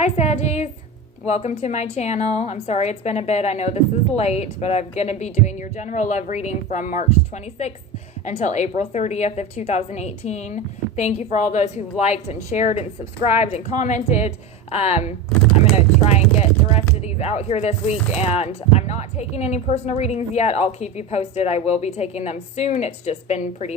Hi Saggies, welcome to my channel. I'm sorry it's been a bit, I know this is late, but I'm going to be doing your general love reading from March 26th until April 30th of 2018. Thank you for all those who've liked and shared and subscribed and commented. I'm going to try and get the rest of these out here this week, and I'm not taking any personal readings yet. I'll keep you posted. I will be taking them soon. It's just been pretty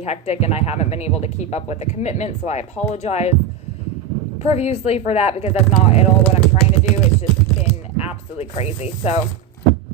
hectic and I haven't been able to keep up with the commitment, so I apologize profusely for that because that's not at all what I'm trying to do. It's just been absolutely crazy. So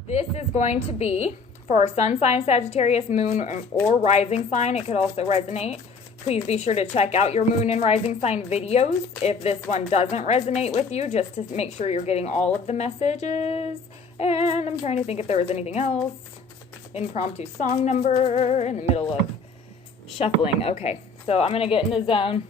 this is going to be for our sun sign, Sagittarius, moon, or rising sign. It could also resonate. Please be sure to check out your moon and rising sign videos if this one doesn't resonate with you, just to make sure you're getting all of the messages. And I'm trying to think if there was anything else. Impromptu song number in the middle of shuffling. Okay, so I'm going to get in the zone.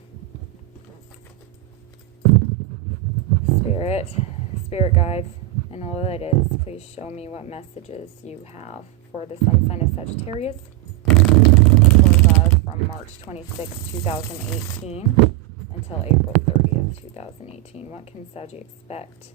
Spirit guides, and all that is, please show me what messages you have for the sun sign of Sagittarius for love from March 26, 2018 until April 30th, 2018. What can Saggy expect,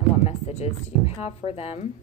and what messages do you have for them?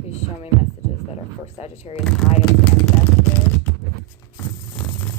Please show me messages that are for Sagittarius highest and best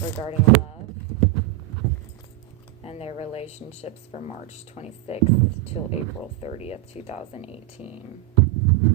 regarding love and their relationships for March 26th till April 30th, 2018.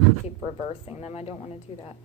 I keep reversing them. I don't want to do that.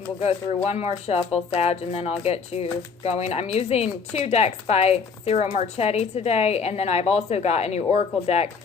We'll go through one more shuffle, Sag, and then I'll get you going. I'm using 2 decks by Ciro Marchetti today, and then I've also got a new Oracle deck.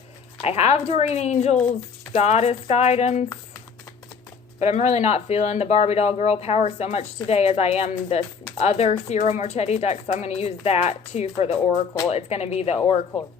I have Doreen Angel's Goddess Guidance, but I'm really not feeling the Barbie doll girl power so much today as I am this other Ciro Marchetti deck, so I'm going to use that too for the Oracle. It's going to be the Oracle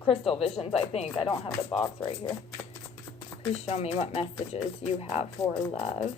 Crystal Visions, I think. I don't have the box right here. Please show me what messages you have for love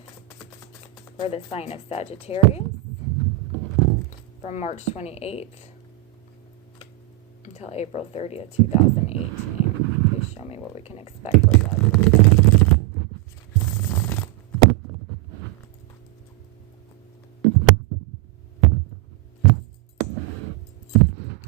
for the sign of Sagittarius from March 28th until April 30th, 2018. Please show me what we can expect for love.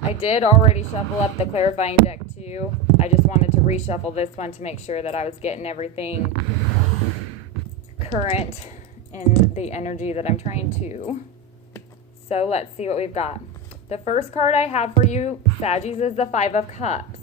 I did already shuffle up the clarifying deck too. I just wanted to reshuffle this one to make sure that I was getting everything current in the energy that I'm trying to. So let's see what we've got. The first card I have for you, Saggies, is the 5 of Cups.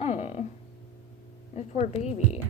Oh, this poor baby.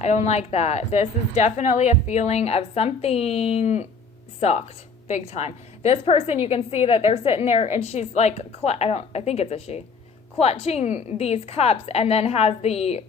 I don't like that. This is definitely a feeling of something sucked big time. This person, you can see that they're sitting there and she's like, I think it's a she, clutching these cups and then has the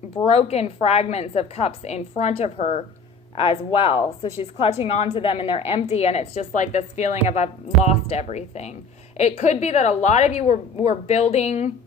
broken fragments of cups in front of her as well. So she's clutching onto them and they're empty, and it's just like this feeling of I've lost everything. It could be that a lot of you were putting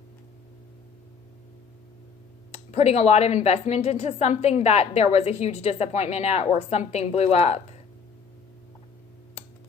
a lot of investment into something that there was a huge disappointment at, or something blew up.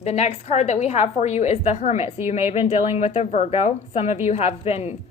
The next card that we have for you is the Hermit. So you may have been dealing with a Virgo. Some of you have been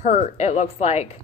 hurt, it looks like,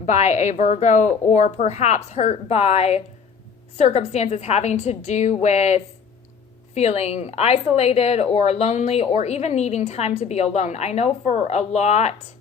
by a Virgo, or perhaps hurt by circumstances having to do with feeling isolated or lonely, or even needing time to be alone. I know for a lot,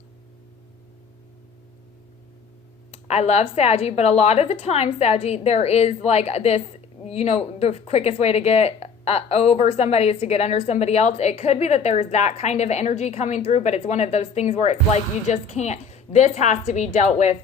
I love Saggy, but a lot of the time, Saggy, there is like this, you know, the quickest way to get over somebody is to get under somebody else. It could be that there's that kind of energy coming through, but it's one of those things where it's like you just can't, this has to be dealt with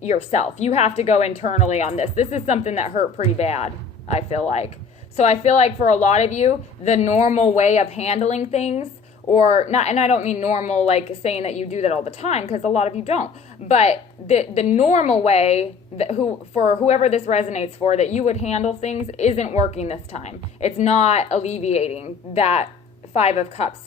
yourself. You have to go internally on this. This is something that hurt pretty bad, I feel like. So I feel like for a lot of you, the normal way of handling things, or not, and I don't mean normal like saying that you do that all the time, because a lot of you don't, but the normal way that for whoever this resonates for, that you would handle things isn't working this time. It's not alleviating that 5 of Cups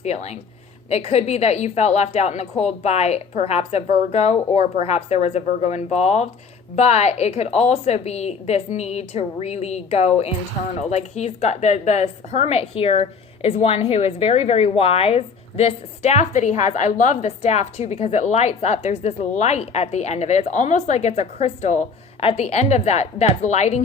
feeling. It could be that you felt left out in the cold by perhaps a Virgo, or perhaps there was a Virgo involved, but it could also be this need to really go internal. Like he's got the Hermit here is one who is very, very wise. This staff that he has, I love the staff too because it lights up. There's this light at the end of it. It's almost like it's a crystal at the end of that, that's lighting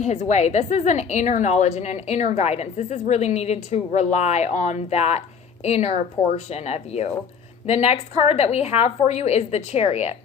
his way. This is an inner knowledge and an inner guidance. This is really needed to rely on that inner portion of you. The next card that we have for you is the Chariot.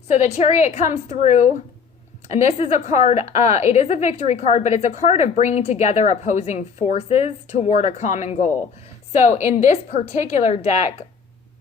So the Chariot comes through, and this is a card, it is a victory card, but it's a card of bringing together opposing forces toward a common goal. So in this particular deck,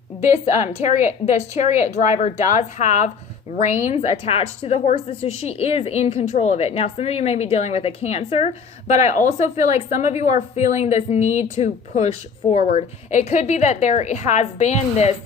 this chariot driver does have reins attached to the horses, so she is in control of it. Now, some of you may be dealing with a Cancer, but I also feel like some of you are feeling this need to push forward. It could be that there has been this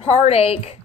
heartache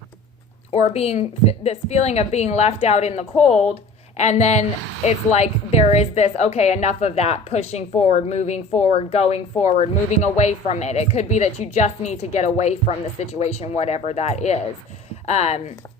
or this feeling of being left out in the cold, and then it's like there is this, okay, enough of that, pushing forward, moving forward, going forward, moving away from it. It could be that you just need to get away from the situation, whatever that is,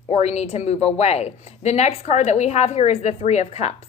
or you need to move away. The next card that we have here is the Three of Cups.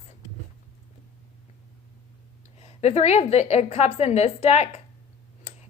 The Three of Cups in this deck,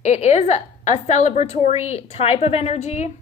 it is a celebratory type of energy.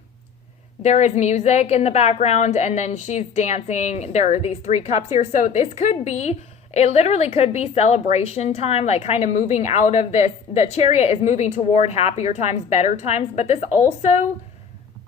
There is music in the background, and then she's dancing. There are these 3 cups here. So this could be, it literally could be celebration time, like kind of moving out of this. The Chariot is moving toward happier times, better times. But this also,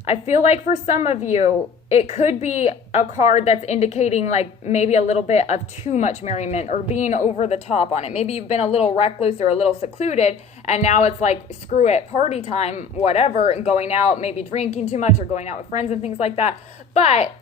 I feel like for some of you, it could be a card that's indicating like maybe a little bit of too much merriment or being over the top on it. Maybe you've been a little recluse or a little secluded, and now it's like, screw it, party time, whatever, and going out, maybe drinking too much or going out with friends and things like that. But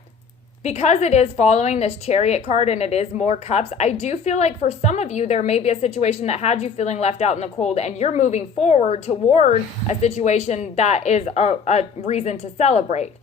because it is following this Chariot card and it is more cups, I do feel like for some of you, there may be a situation that had you feeling left out in the cold, and you're moving forward toward a situation that is a reason to celebrate.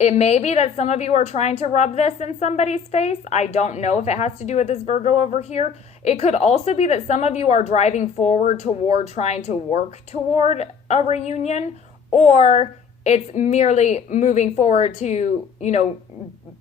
It may be that some of you are trying to rub this in somebody's face. I don't know if it has to do with this Virgo over here. It could also be that some of you are driving forward toward trying to work toward a reunion, or it's merely moving forward to,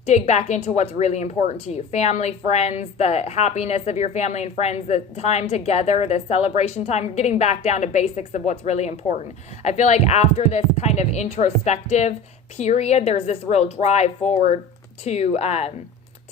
dig back into what's really important to you. Family, friends, the happiness of your family and friends, the time together, the celebration time, getting back down to basics of what's really important. I feel like after this kind of introspective period, there's this real drive forward to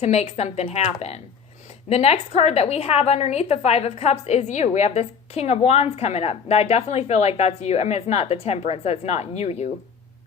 make something happen. The next card that we have underneath the Five of Cups is you. We have this King of Wands coming up. I definitely feel like that's you. I mean, it's not the Temperance, so it's not you,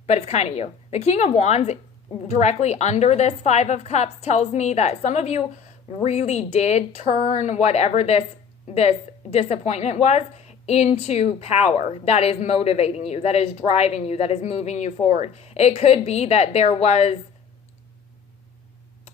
but it's kind of you. The King of Wands directly under this Five of Cups tells me that some of you really did turn whatever this disappointment was into power that is motivating you, that is driving you, that is moving you forward. It could be that there was,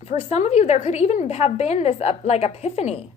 for some of you, there could even have been this like epiphany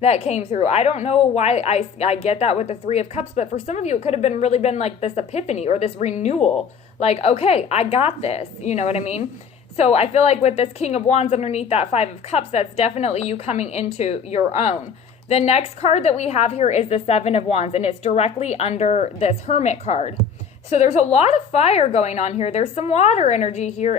that came through. I don't know why I get that with the Three of Cups, but for some of you, it could have really been like this epiphany or this renewal. Like, okay, I got this. You know what I mean? So I feel like with this King of Wands underneath that Five of Cups, that's definitely you coming into your own. The next card that we have here is the Seven of Wands, and it's directly under this Hermit card. So there's a lot of fire going on here. There's some water energy here.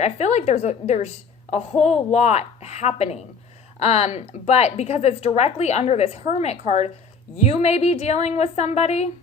I feel like there's a whole lot happening. But because it's directly under this Hermit card, you may be dealing with somebody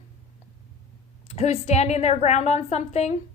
who's standing their ground on something,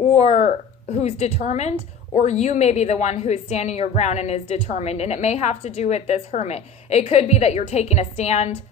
or who's determined, or you may be the one who is standing your ground and is determined. And it may have to do with this Hermit. It could be that you're taking a stand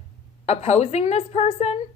opposing this person,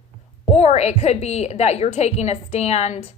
or it could be that you're taking a stand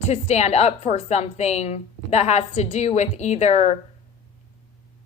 to stand up for something that has to do with either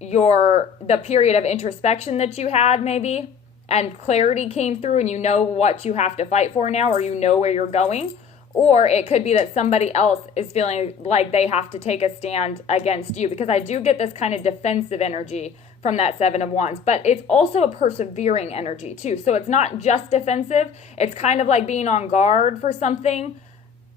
the period of introspection that you had maybe, and clarity came through and you know what you have to fight for now, or you know where you're going. Or it could be that somebody else is feeling like they have to take a stand against you, because I do get this kind of defensive energy from that Seven of Wands, but it's also a persevering energy too. So it's not just defensive. It's kind of like being on guard for something,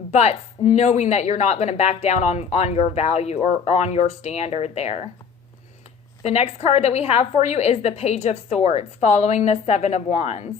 but knowing that you're not going to back down on your value or on your standard there. The next card that we have for you is the Page of Swords, following the Seven of Wands.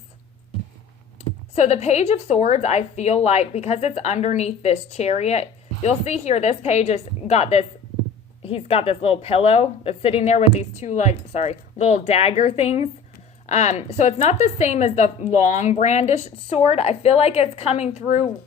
So the Page of Swords, I feel like, because it's underneath this Chariot, you'll see here this page has got this, he's got this little pillow that's sitting there with these two, little dagger things. So it's not the same as the long brandished sword. I feel like it's coming through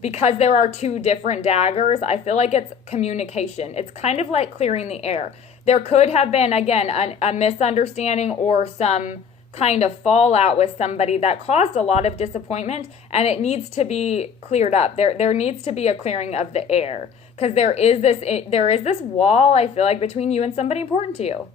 because there are two different daggers. I feel like it's communication. It's kind of like clearing the air. There could have been, again, a misunderstanding or some kind of fallout with somebody that caused a lot of disappointment, and it needs to be cleared up. There needs to be a clearing of the air, because there is this wall, I feel like, between you and somebody important to you,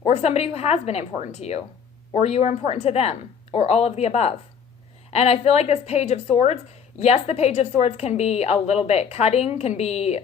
or somebody who has been important to you, or you are important to them, or all of the above. And I feel like this Page of Swords, yes, the Page of Swords can be a little bit cutting, can be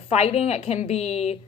fighting, it can be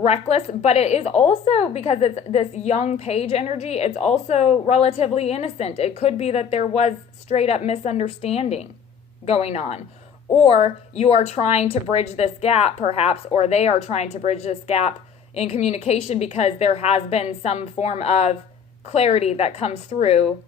reckless, but it is also, because it's this young page energy, it's also relatively innocent. It could be that there was straight up misunderstanding going on, or you are trying to bridge this gap perhaps, or they are trying to bridge this gap in communication because there has been some form of clarity that comes through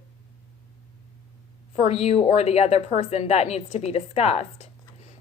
for you or the other person that needs to be discussed.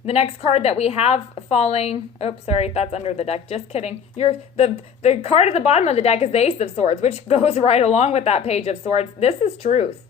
The next card that we have falling, oops, sorry, that's under the deck. Just kidding. The card at the bottom of the deck is the Ace of Swords, which goes right along with that Page of Swords. This is truth.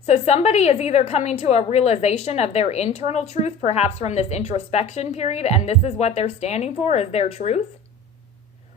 So somebody is either coming to a realization of their internal truth, perhaps from this introspection period, and this is what they're standing for, is their truth.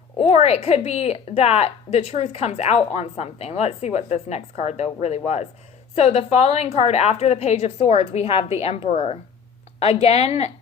Or it could be that the truth comes out on something. Let's see what this next card, though, really was. So the following card after the Page of Swords, we have the Emperor. Again,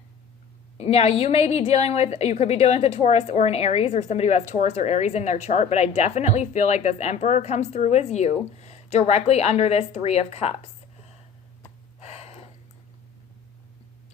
now you could be dealing with a Taurus or an Aries, or somebody who has Taurus or Aries in their chart, but I definitely feel like this Emperor comes through as you, directly under this Three of Cups.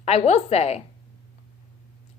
I will say,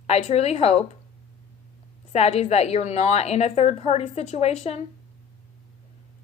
I truly hope, Saggies, that you're not in a third-party situation,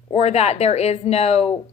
or that there is no...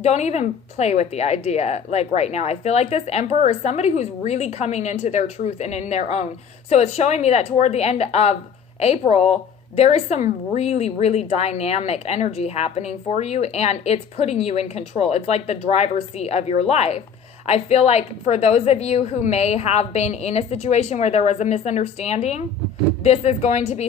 Don't even play with the idea, like, right now. I feel like this Emperor is somebody who's really coming into their truth and in their own. So it's showing me that toward the end of April, there is some really, really dynamic energy happening for you, and it's putting you in control. It's like the driver's seat of your life. I feel like for those of you who may have been in a situation where there was a misunderstanding, this is going to be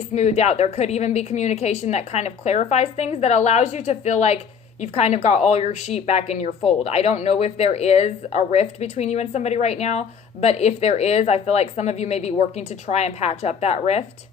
smoothed out. There could even be communication that kind of clarifies things, that allows you to feel like you've kind of got all your sheep back in your fold. I don't know if there is a rift between you and somebody right now, but if there is, I feel like some of you may be working to try and patch up that rift.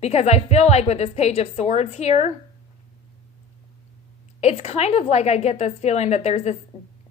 Because I feel like with this Page of Swords here, it's kind of like I get this feeling that there's this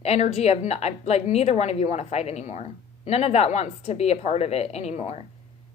energy of, like, neither one of you want to fight anymore. None of that wants to be a part of it anymore.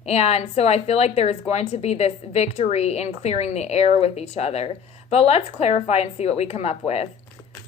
And so I feel like there's going to be this victory in clearing the air with each other. But let's clarify and see what we come up with.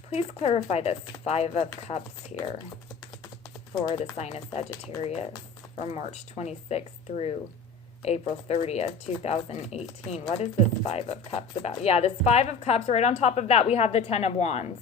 Please clarify this Five of Cups here for the sign of Sagittarius from March 26th through April 30th, 2018. What is this Five of Cups about? Yeah, this Five of Cups, right on top of that, we have the Ten of Wands.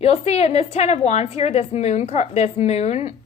You'll see in this Ten of Wands here, this moon,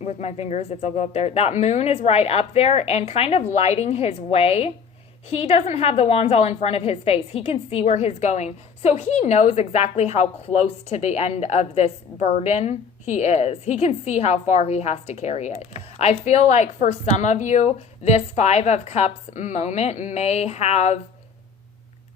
with my fingers, if they'll go up there, that moon is right up there and kind of lighting his way. He doesn't have the wands all in front of his face. He can see where he's going. So he knows exactly how close to the end of this burden he is. He can see how far he has to carry it. I feel like for some of you, this Five of Cups moment may have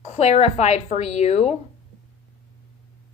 clarified for you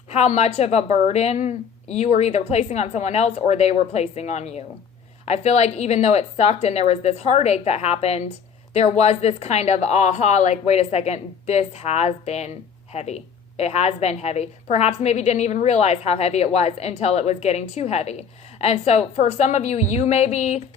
how much of a burden you were either placing on someone else or they were placing on you. I feel like even though it sucked and there was this heartache that happened, there was this kind of aha, like, wait a second, this has been heavy. It has been heavy. Perhaps maybe didn't even realize how heavy it was until it was getting too heavy. And so for some of you, you may be,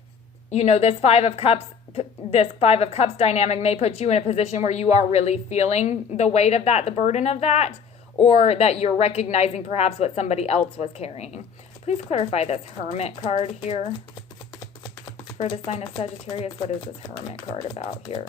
this Five of Cups dynamic may put you in a position where you are really feeling the weight of that, the burden of that, or that you're recognizing perhaps what somebody else was carrying. Please clarify this Hermit card here. For the sign of Sagittarius, what is this Hermit card about here?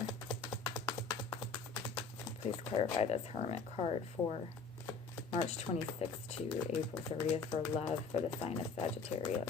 Please clarify this Hermit card for March 26th to April 30th for love for the sign of Sagittarius.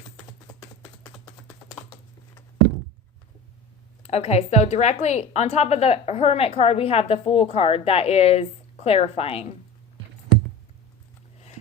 Okay, so directly on top of the Hermit card, we have the Fool card that is clarifying.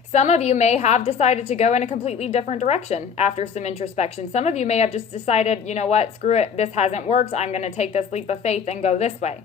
Some of you may have decided to go in a completely different direction after some introspection. Some of you may have just decided, you know what, screw it, this hasn't worked. I'm going to take this leap of faith and go this way.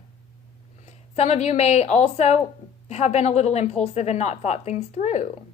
Some of you may also have been a little impulsive and not thought things through.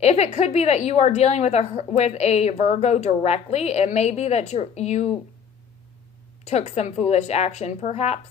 If it could be that you are dealing with a Virgo directly, it may be that you took some foolish action perhaps,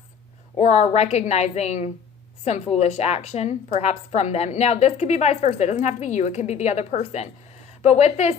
or are recognizing some foolish action perhaps from them. Now, this could be vice versa. It doesn't have to be you. It can be the other person. But with this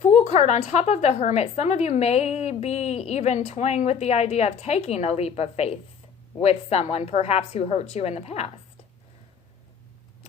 Fool card on top of the Hermit, some of you may be even toying with the idea of taking a leap of faith with someone perhaps who hurt you in the past.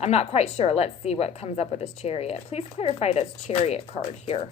I'm not quite sure. Let's see what comes up with this Chariot. Please clarify this Chariot card here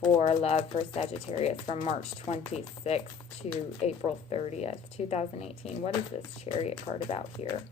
for love for Sagittarius from March 26th to April 30th, 2018. What is this Chariot card about here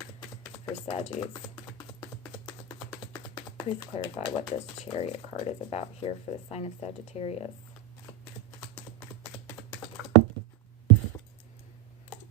for Saggies? Please clarify what this Chariot card is about here for the sign of Sagittarius.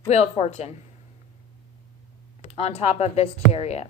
Wheel of Fortune on top of this Chariot.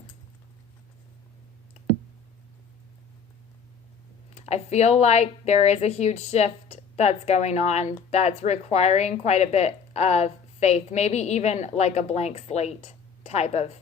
I feel like there is a huge shift that's going on that's requiring quite a bit of faith, maybe even like a blank slate type of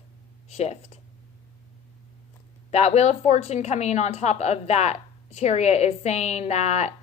shift. That Wheel of Fortune coming on top of that Chariot is saying that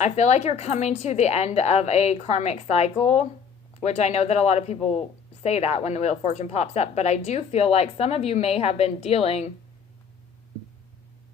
I feel like you're coming to the end of a karmic cycle, which I know that a lot of people say that when the Wheel of Fortune pops up, but I do feel like some of you may have been dealing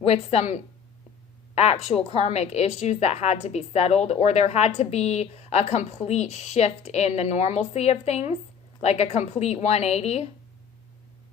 with some actual karmic issues that had to be settled, or there had to be a complete shift in the normalcy of things, like a complete 180,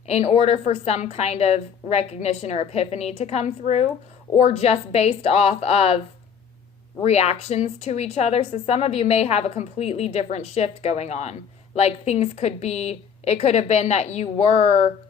in order for some kind of recognition or epiphany to come through, or just based off of reactions to each other. So some of you may have a completely different shift going on. Like things could be, it could have been that you were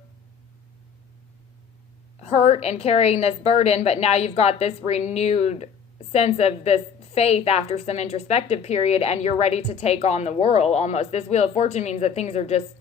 hurt and carrying this burden, but now you've got this renewed sense of this faith after some introspective period, and you're ready to take on the world almost. This Wheel of Fortune means that things are just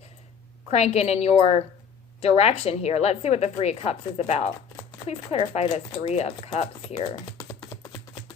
cranking in your direction here. Let's see what the Three of Cups is about. Please clarify this Three of Cups here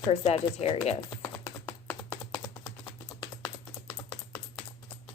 for Sagittarius.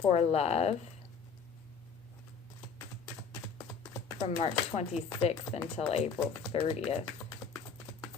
For love from March 26th until April 30th,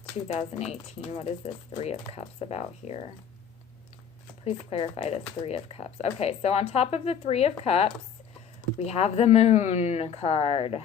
2018. What is this Three of Cups about here? Please clarify this Three of Cups. Okay, so on top of the Three of Cups, we have the Moon card.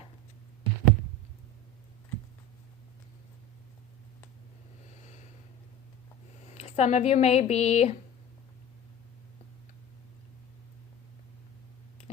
Some of you may be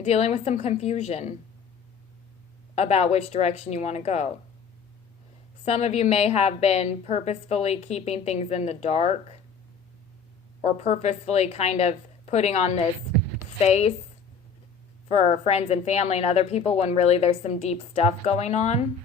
dealing with some confusion about which direction you want to go. Some of you may have been purposefully keeping things in the dark, or purposefully kind of putting on this face for friends and family and other people when really there's some deep stuff going on.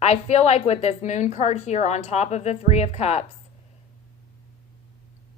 I feel like with this Moon card here on top of the Three of Cups,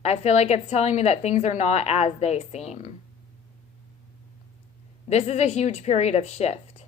I feel like it's telling me that things are not as they seem. This is a huge period of shift.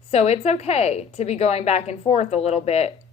So it's okay to be going back and forth a little bit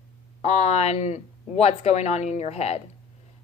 on what's going on in your head,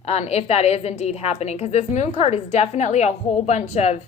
if that is indeed happening. Because this Moon card is definitely a whole bunch of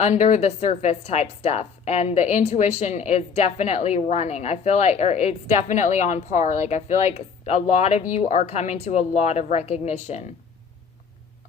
under the surface type stuff. And the intuition is definitely running. I feel like, or it's definitely on par. Like I feel like a lot of you are coming to a lot of recognition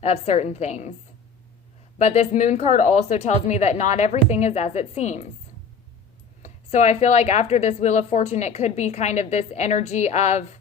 of certain things. But this Moon card also tells me that not everything is as it seems. So I feel like after this Wheel of Fortune, it could be kind of this energy of,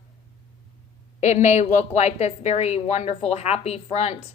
it may look like this very wonderful, happy front,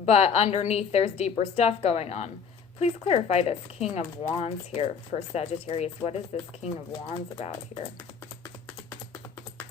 but underneath there's deeper stuff going on. Please clarify this King of Wands here for Sagittarius. What is this King of Wands about here?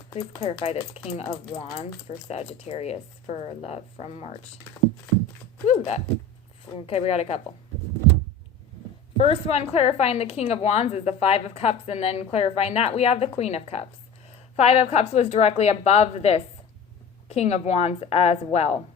Please clarify this King of Wands for Sagittarius for love from March. Woo, okay, we got a couple. First one, clarifying the King of Wands, is the Five of Cups, and then clarifying that we have the Queen of Cups. Five of Cups was directly above this King of Wands as well.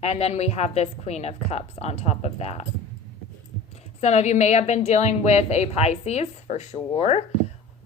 And then we have this Queen of Cups on top of that. Some of you may have been dealing with a Pisces, for sure.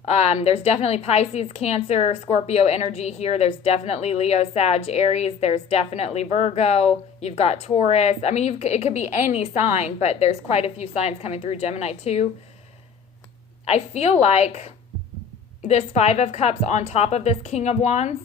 There's definitely Pisces, Cancer, Scorpio energy here. There's definitely Leo, Sag, Aries. There's definitely Virgo. You've got Taurus. I mean, it could be any sign, but there's quite a few signs coming through. Gemini too. I feel like this Five of Cups on top of this King of Wands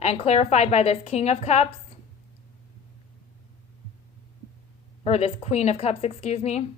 and clarified by this King of Cups, or this Queen of Cups, excuse me.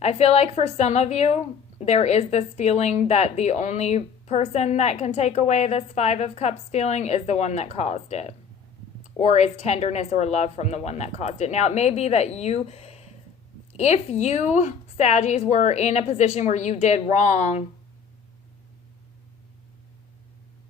I feel like for some of you, there is this feeling that the only person that can take away this Five of Cups feeling is the one that caused it, or is tenderness or love from the one that caused it. Now, it may be that if you, Saggies, were in a position where you did wrong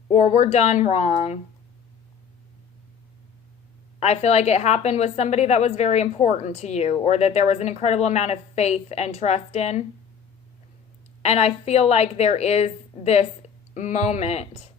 or were done wrong, I feel like it happened with somebody that was very important to you, or that there was an incredible amount of faith and trust in. And I feel like there is this moment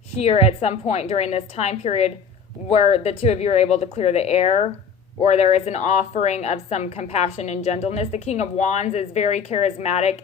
here at some point during this time period where the two of you are able to clear the air, or there is an offering of some compassion and gentleness. The King of Wands is very charismatic,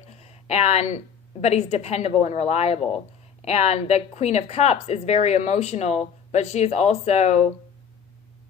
but he's dependable and reliable. And the Queen of Cups is very emotional, but she's also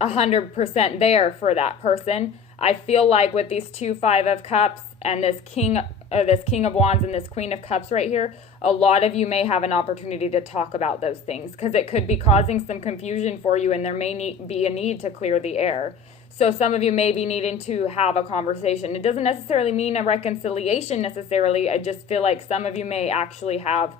100% there for that person. I feel like with these two Five of Cups and this King of Wands and this Queen of Cups right here, a lot of you may have an opportunity to talk about those things, because it could be causing some confusion for you, and there may be a need to clear the air. So some of you may be needing to have a conversation. It doesn't necessarily mean a reconciliation necessarily. I just feel like some of you may actually have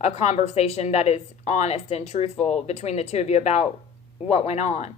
a conversation that is honest and truthful between the two of you about what went on.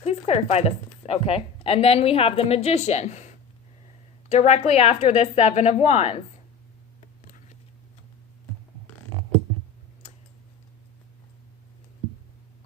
Please clarify this, okay? And then we have the Magician directly after this Seven of Wands.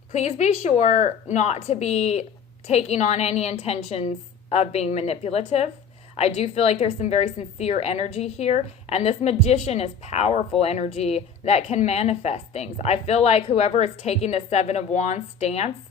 Please be sure not to be taking on any intentions of being manipulative. I do feel like there's some very sincere energy here, and this Magician is powerful energy that can manifest things. I feel like whoever is taking the Seven of Wands stance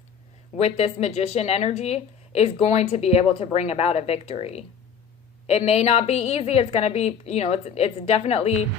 with this Magician energy is going to be able to bring about a victory. It may not be easy. It's going to be, it's definitely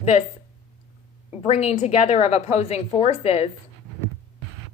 this bringing together of opposing forces,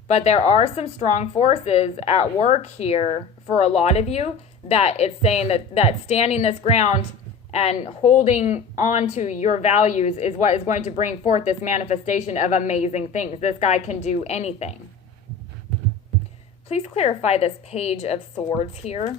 but there are some strong forces at work here for a lot of you, that it's saying that standing this ground and holding on to your values is what is going to bring forth this manifestation of amazing things. This guy can do anything. Please clarify this Page of Swords here.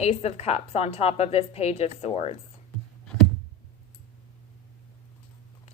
Ace of Cups on top of this Page of Swords.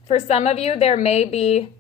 For some of you, there may be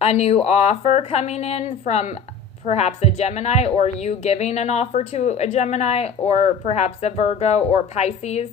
a new offer coming in from perhaps a Gemini, or you giving an offer to a Gemini, or perhaps a Virgo or Pisces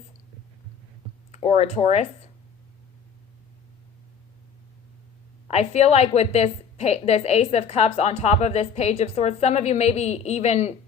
or a Taurus. I feel like with this Ace of Cups on top of this Page of Swords, some of you maybe even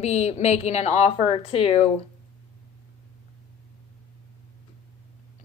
be making an offer to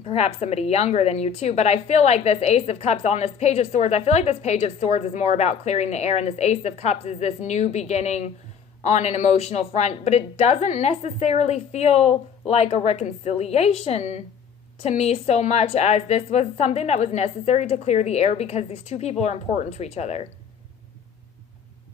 perhaps somebody younger than you too. But I feel like this Ace of Cups on this Page of Swords, I feel like this Page of Swords is more about clearing the air, and this Ace of Cups is this new beginning on an emotional front. But it doesn't necessarily feel like a reconciliation to me so much as this was something that was necessary to clear the air, because these two people are important to each other.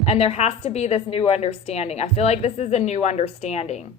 And there has to be this new understanding. I feel like this is a new understanding.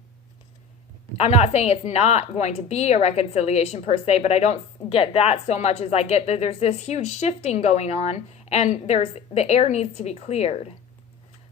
I'm not saying it's not going to be a reconciliation per se, but I don't get that so much as I get that there's this huge shifting going on, and the air needs to be cleared.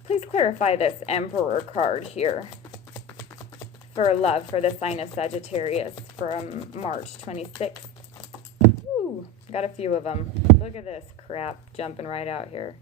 Please clarify this Emperor card here for love for the sign of Sagittarius from March 26th. Ooh, got a few of them. Look at this crap jumping right out here.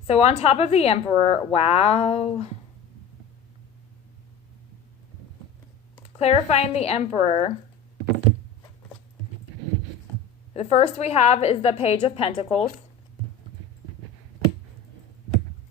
So on top of the Emperor, wow. Clarifying the Emperor, the first we have is the Page of Pentacles.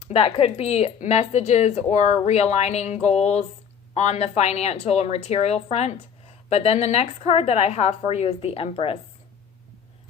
That could be messages or realigning goals on the financial or material front. But then the next card that I have for you is the Empress.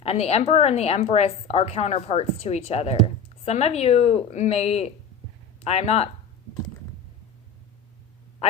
And the Emperor and the Empress are counterparts to each other. Some of you I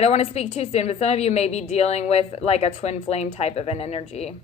don't want to speak too soon, but some of you may be dealing with like a twin flame type of an energy.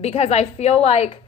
because I feel like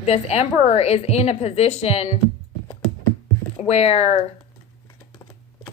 this Emperor is in a position where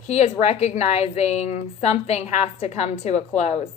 he is recognizing something has to come to a close.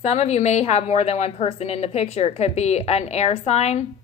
Some of you may have more than one person in the picture. It could be an air sign,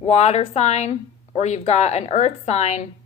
water sign, or you've got an earth sign.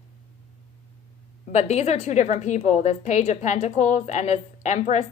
But these are two different people. This Page of Pentacles and this Empress,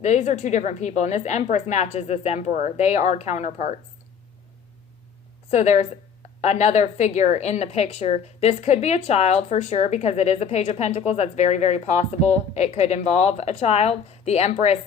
these are two different people. And this Empress matches this Emperor. They are counterparts. So there's another figure in the picture. This could be a child for sure, because it is a Page of Pentacles. That's very, very possible. It could involve a child. The Empress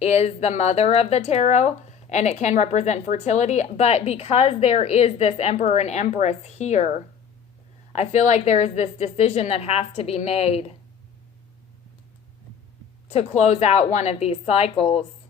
is the mother of the tarot, and it can represent fertility. But because there is this Emperor and Empress here, I feel like there is this decision that has to be made to close out one of these cycles,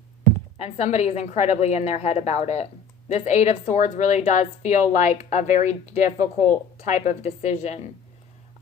and somebody is incredibly in their head about it. This Eight of Swords really does feel like a very difficult type of decision.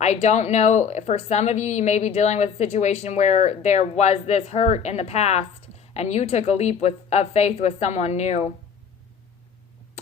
I don't know, for some of you, you may be dealing with a situation where there was this hurt in the past, and you took a leap of faith with someone new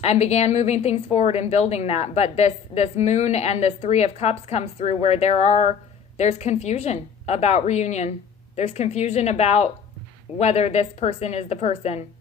and began moving things forward and building that. But this Moon and this Three of Cups comes through where there's confusion about reunion. There's confusion about whether this person is the person.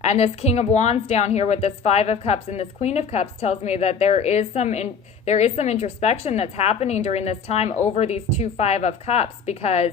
And this King of Wands down here with this Five of Cups and this Queen of Cups tells me that there is some introspection that's happening during this time over these two Five of Cups, because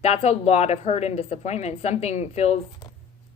that's a lot of hurt and disappointment. Something feels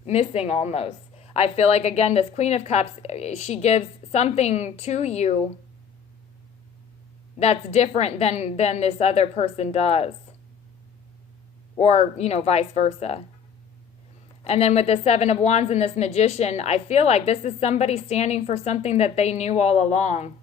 missing almost. I feel like, again, this Queen of Cups, she gives something to you that's different than this other person does. Or, vice versa. And then with the Seven of Wands and this Magician, I feel like this is somebody standing for something that they knew all along.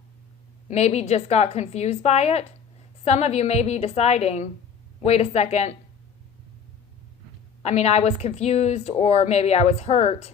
Maybe just got confused by it. Some of you may be deciding, wait a second, I was confused, or maybe I was hurt,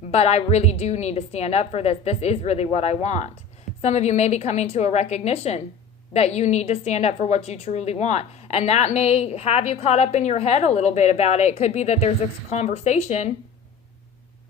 but I really do need to stand up for this. This is really what I want. Some of you may be coming to a recognition that you need to stand up for what you truly want. And that may have you caught up in your head a little bit about it. It could be that there's a conversation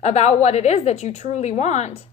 about what it is that you truly want.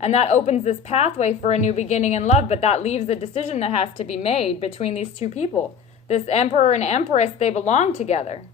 And that opens this pathway for a new beginning in love. But that leaves a decision that has to be made between these two people. This Emperor and Empress, they belong together.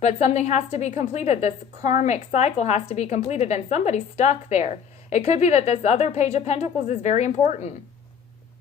But something has to be completed. This karmic cycle has to be completed. And somebody's stuck there. It could be that this other Page of Pentacles is very important.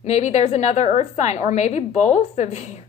Maybe there's another earth sign, or maybe both of you.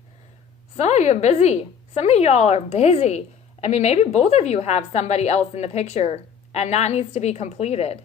Some of you are busy. Some of y'all are busy. Maybe both of you have somebody else in the picture, and that needs to be completed.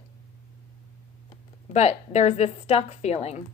But there's this stuck feeling,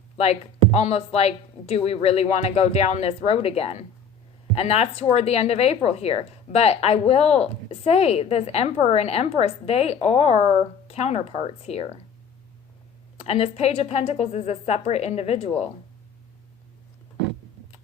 almost like, do we really want to go down this road again? And that's toward the end of April here. But I will say, this Emperor and Empress, they are counterparts here. And this Page of Pentacles is a separate individual.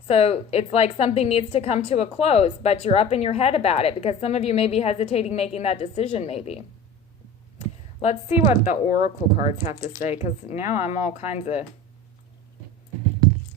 So it's like something needs to come to a close, but you're up in your head about it, because some of you may be hesitating making that decision maybe. Let's see what the Oracle cards have to say, because now I'm all kinds of...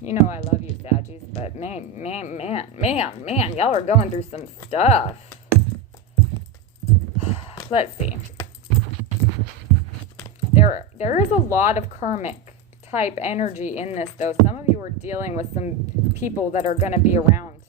I love you, Saggies, but man, y'all are going through some stuff. Let's see. There is a lot of karmic type energy in this, though. Some of you are dealing with some people that are going to be around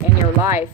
in your life.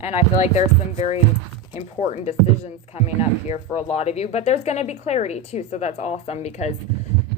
And I feel like there's some very important decisions coming up here for a lot of you. But there's going to be clarity, too. So that's awesome, because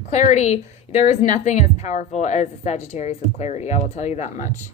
clarity, there is nothing as powerful as a Sagittarius with clarity. I will tell you that much.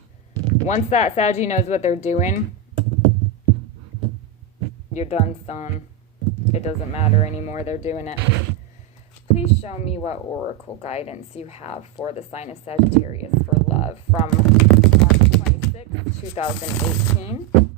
Once that Saggy knows what they're doing, you're done, son. It doesn't matter anymore. They're doing it. Please show me what oracle guidance you have for the sign of Sagittarius for love from March 26, 2018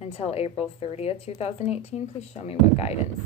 until April 30th, 2018. Please show me what guidance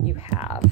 you have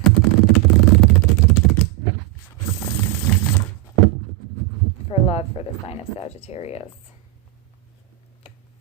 for love for the sign of Sagittarius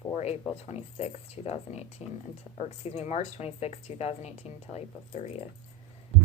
for April 26, 2018, until, or excuse me, March 26, 2018 until April 30th.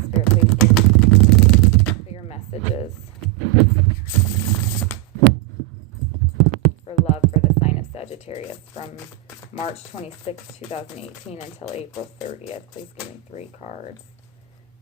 Spirit, please give me clear messages for love for the sign of Sagittarius. Sagittarius from March 26, 2018 until April 30th. Please give me 3 cards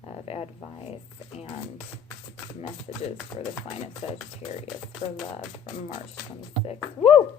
of advice and messages for the sign of Sagittarius for love from March 26th. Woo!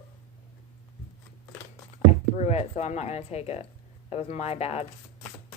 I threw it, so I'm not going to take it. That was my bad.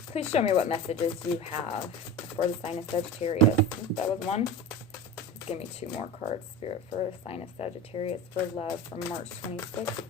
Please show me what messages you have for the sign of Sagittarius. That was one. Just give me 2 more cards, Spirit, for the sign of Sagittarius for love from March 26th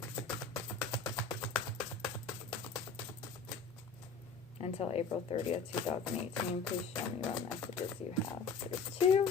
until April 30th, 2018. Please show me what messages you have. There's 2.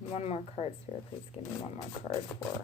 1 more card, Spirit. Please give me 1 more card for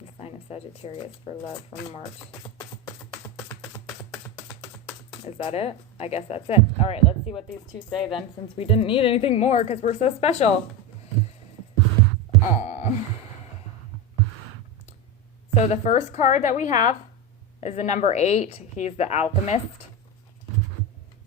the sign of Sagittarius for love from March. Is that it? I guess that's it. All right, let's see what these 2 say then, since we didn't need anything more because we're so special. Oh. So the first card that we have is the number 8. He's the alchemist.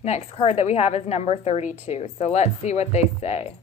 Next card that we have is number 32. So let's see what they say.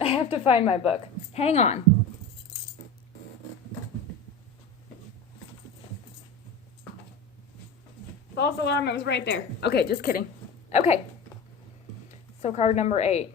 I have to find my book. Hang on. False alarm, it was right there. Okay, just kidding. Okay. So card number 8.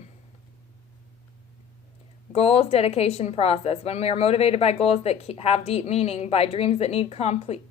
Goals, dedication, process. When we are motivated by goals that have deep meaning, by dreams that need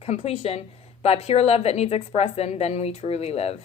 completion, by pure love that needs expression, then we truly live.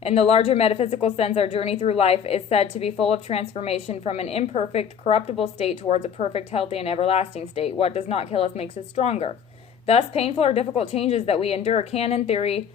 In the larger metaphysical sense, our journey through life is said to be full of transformation from an imperfect, corruptible state towards a perfect, healthy, and everlasting state. What does not kill us makes us stronger. Thus, painful or difficult changes that we endure can, in theory,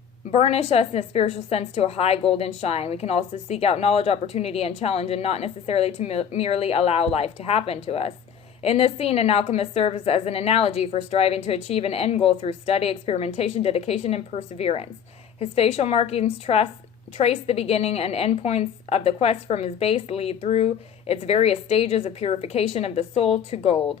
burnish us in a spiritual sense to a high golden shine. We can also seek out knowledge, opportunity, and challenge, and not necessarily to merely allow life to happen to us. In this scene, an alchemist serves as an analogy for striving to achieve an end goal through study, experimentation, dedication, and perseverance. His facial markings trace the beginning and end points of the quest from his base, lead through its various stages of purification of the soul to gold.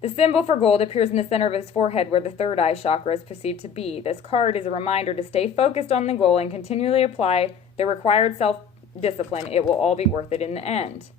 The symbol for gold appears in the center of his forehead where the third eye chakra is perceived to be. This card is a reminder to stay focused on the goal and continually apply the required self-discipline. It will all be worth it in the end.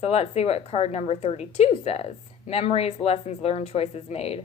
So let's see what card number 32 says. Memories, lessons learned, choices made.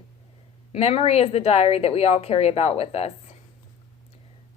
Memory is the diary that we all carry about with us.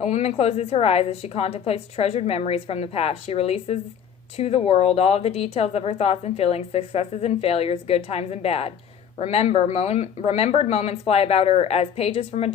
A woman closes her eyes as she contemplates treasured memories from the past. She releases to the world all of the details of her thoughts and feelings, successes and failures, good times and bad. Remembered moments fly about her as pages from a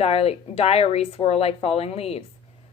diary swirl like falling leaves.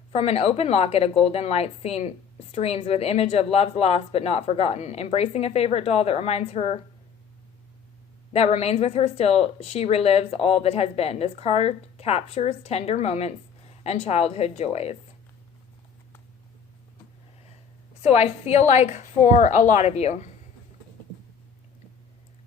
From an open locket, a golden light streams with image of loves lost but not forgotten. Embracing a favorite doll that remains with her still, she relives all that has been. This card captures tender moments and childhood joys. So I feel like for a lot of you,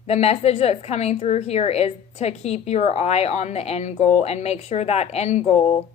the message that's coming through here is to keep your eye on the end goal and make sure that end goal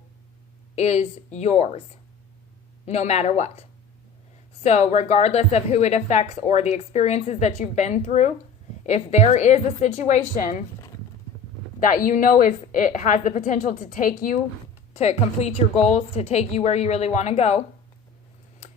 is yours, no matter what. So regardless of who it affects or the experiences that you've been through, if there is a situation that you know it has the potential to take you to complete your goals, to take you where you really want to go,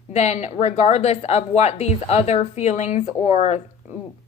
then regardless of what these other feelings or,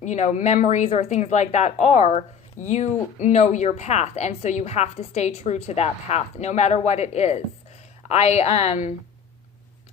memories or things like that are, you know your path. And so you have to stay true to that path, no matter what it is. I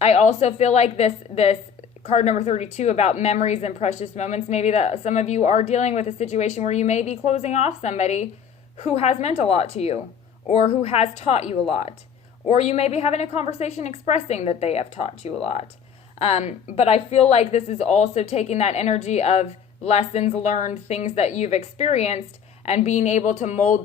also feel like this card number 32 about memories and precious moments, maybe that some of you are dealing with a situation where you may be closing off somebody who has meant a lot to you or who has taught you a lot. Or you may be having a conversation expressing that they have taught you a lot. But I feel like this is also taking that energy of lessons learned, things that you've experienced, and being able to mold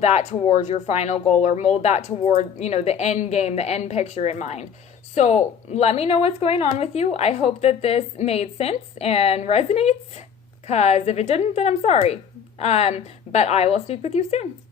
that towards your final goal or mold that toward, the end game, the end picture in mind. So let me know what's going on with you. I hope that this made sense and resonates, because if it didn't, then I'm sorry. But I will speak with you soon.